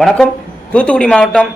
வணக்கம். தூத்துக்குடி மாவட்டம்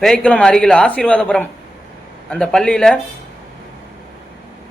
பேய்க்குளம் அருகில் ஆசீர்வாதபுரம் அந்த பள்ளியில்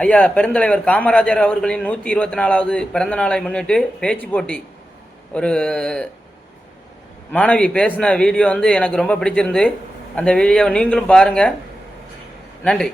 ஐயா பெருந்தலைவர் காமராஜர் அவர்களின் 124வது பிறந்த நாளை முன்னிட்டு பேச்சு போட்டி ஒரு மாணவி பேசின வீடியோ எனக்கு ரொம்ப பிடிச்சிருந்து. அந்த வீடியோவை நீங்களும் பாருங்கள். நன்றி.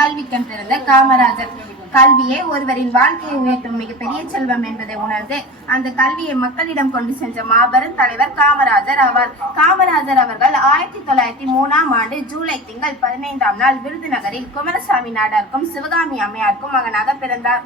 கல்வி கற்றிருந்த காமராஜர். கல்வியே ஒருவரின் வாழ்க்கையை உயர்த்தும் மிகப்பெரிய செல்வம் என்பதை உணர்ந்து அந்த கல்வியை மக்களிடம் கொண்டு சென்ற மாபெரும் தலைவர் காமராஜர் ஆவார். காமராஜர் அவர்கள் 1903ஆம் ஆண்டு ஜூலை திங்கள் 15ஆம் நாள் விருதுநகரில் குமரசாமி நாடாருக்கும் சிவகாமி அம்மையாருக்கும் மகனாக பிறந்தார்.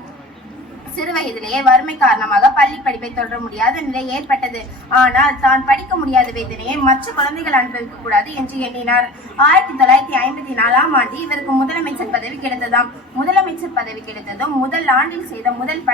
சிறு வயதிலேயே வறுமை காரணமாக பள்ளி படிப்பை தொடர முடியாத நிலை ஏற்பட்டது. ஆனால் தான் படிக்க முடியாத வேதனையை மற்ற குழந்தைகள் அனுபவிக்க கூடாது என்று எண்ணினார். 1954ஆம் ஆண்டு இவருக்கு முதலமைச்சர் பதவி கிடைத்ததாம். முதலமைச்சர் பதவி கிடைத்ததும் முதல் ஆண்டில் செய்த முதல்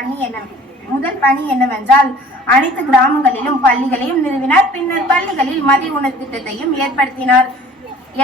பணி என்னவென்றால் அனைத்து கிராமங்களிலும் பள்ளிகளையும் நிறுவினார். பின்னர் பள்ளிகளில் மதிய உணவு திட்டத்தையும் ஏற்படுத்தினார்.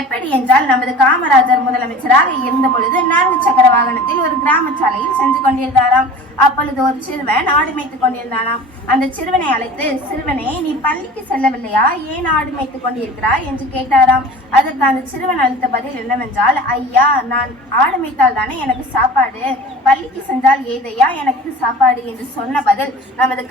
எப்படி என்றால், நமது காமராஜர் முதலமைச்சராக இருந்த பொழுது 4 சக்கர வாகனத்தில் ஒரு கிராம சாலையில் சென்று கொண்டிருந்தாராம். அப்பொழுது ஒரு சிறுவன் ஆடு மேய்த்துக் கொண்டிருந்தானாம். அந்த சிறுவனை அழைத்து, சிறுவனே, நீ பள்ளிக்கு செல்லவில்லையா? ஏன் ஆடு மேய்த்துக் கொண்டிருக்கிறாய் என்று கேட்டாராம். அதற்கு அந்த சிறுவன் அளித்த பதில் என்னவென்றால், ஐயா, நான் ஆடு மேய்த்தால் தானே எனக்கு சாப்பாடு, பள்ளிக்கு சென்றால் ஏதையா எனக்கு சாப்பாடு என்று சொன்ன பதில் நமது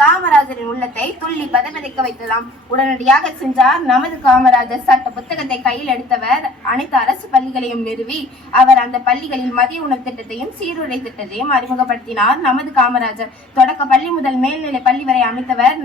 காமராஜரின் உள்ளத்தை துள்ளி பதபதைக்க வைத்ததாம். உடனடியாக சென்றார் நமது காமராஜர். சட்ட புத்தகத்தை கையில் எடுத்தவர் அனைத்து அரசு பள்ளிகளையும் நிறுவி அவர் அந்த பள்ளிகளில் மதிய உணவு திட்டத்தையும் சீருடை திட்டத்தையும் அறிமுகப்படுத்தினார். நமது காமராஜர் தொடக்க பள்ளி முதல் மேல்நிலை பள்ளி வரை அமைத்தவர்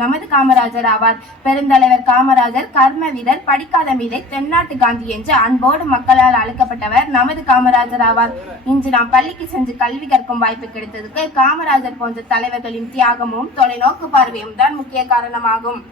நமது காமராஜர் ஆவார். பெருந்தலைவர் காமராஜர் கர்ம வீரர், படிக்காத மீதை தென்னாட்டு காந்தி என்று அன்போடு மக்களால் அழைக்கப்பட்டவர் நமது காமராஜர் ஆவார். இன்று நாம் பள்ளிக்கு சென்று கல்வி கற்கும் வாய்ப்பு கிடைத்ததுக்கு காமராஜர் போன்ற தலைவர்களின் தியாகமும் தொலைநோக்கு பார்வையும் தான் முக்கிய காரணமாகும்.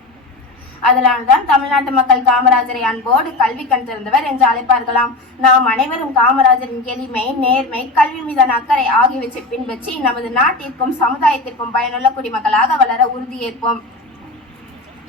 அதனால்தான் தமிழ்நாட்டு மக்கள் காமராஜரை அன்போடு கல்வி கண் திறந்தவர் என்று அழைப்பார்களாம். நாம் அனைவரும் காமராஜரின் எளிமை, நேர்மை, கல்வி மீதான அக்கறை ஆகியவற்றை பின்பற்றி நமது நாட்டிற்கும் சமுதாயத்திற்கும் பயனுள்ள குடிமக்களாக வளர உறுதியேற்போம்.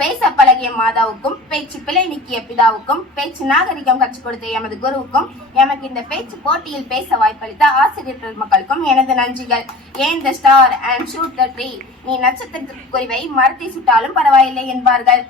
பேச பழகிய மாதாவுக்கும், பேச்சு பிழை நீக்கிய பிதாவுக்கும், பேச்சு நாகரிகம் கற்றுக் கொடுத்த எமது குருவுக்கும், எமக்கு இந்த பேச்சு போட்டியில் பேச வாய்ப்பளித்த ஆசிரியர் பெருமக்களுக்கும் எனது நன்றிகள். ஏன் த star and shoot the tree. நீ நட்சத்திரத்திற்கு குறிவை மரத்தை சுட்டாலும் பரவாயில்லை என்பார்கள்.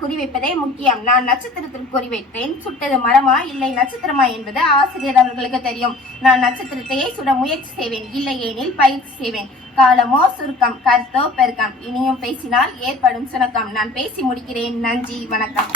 குறிவைப்பதே முக்கியம். நான் நட்சத்திரத்திற்கு குறிவைத்தேன். சுட்டது மரமா இல்லை நட்சத்திரமா என்பது ஆசிரியர் அவர்களுக்கு தெரியும். நான் நட்சத்திரத்தையே சுட முயற்சி செய்வேன், இல்லை எனில் பயிற்சி செய்வேன். காலமோ சுருக்கம், கருத்தோ பெருக்கம். இனியும் பேசினால் ஏற்படும் சுணக்கம். நான் பேசி முடிக்கிறேன். நன்றி, வணக்கம்.